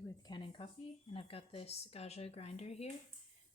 With Kanen coffee, and I've got this Gaggia grinder here.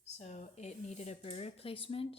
So it needed a burr replacement,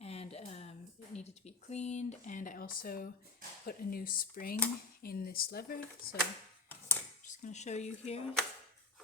and it needed to be cleaned, and I also put a new spring in this lever. So I'm just going to show you here.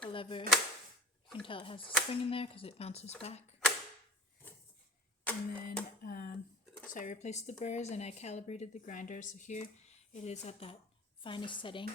The lever, you can tell it has a spring in there because it bounces back. And then so I replaced the burrs and I calibrated the grinder. So here it is at that finest setting.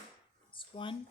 It's 1.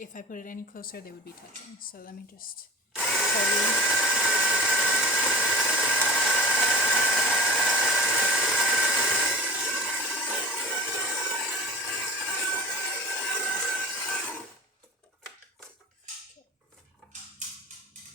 If I put it any closer, they would be touching. So let me just show you.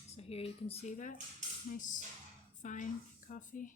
So here you can see that nice fine coffee.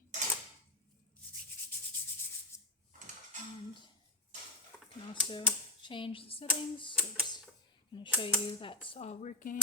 And you can also change the settings. So just I'm going to show you that's all working.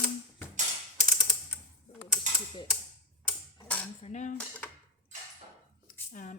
We'll just keep it on for now.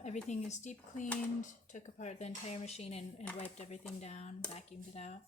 Everything is deep cleaned, took apart the entire machine and wiped everything down, vacuumed it out.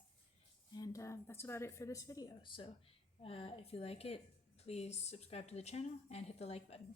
And that's about it for this video. So if you like it, please subscribe to the channel and hit the like button.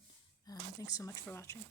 Thanks so much for watching.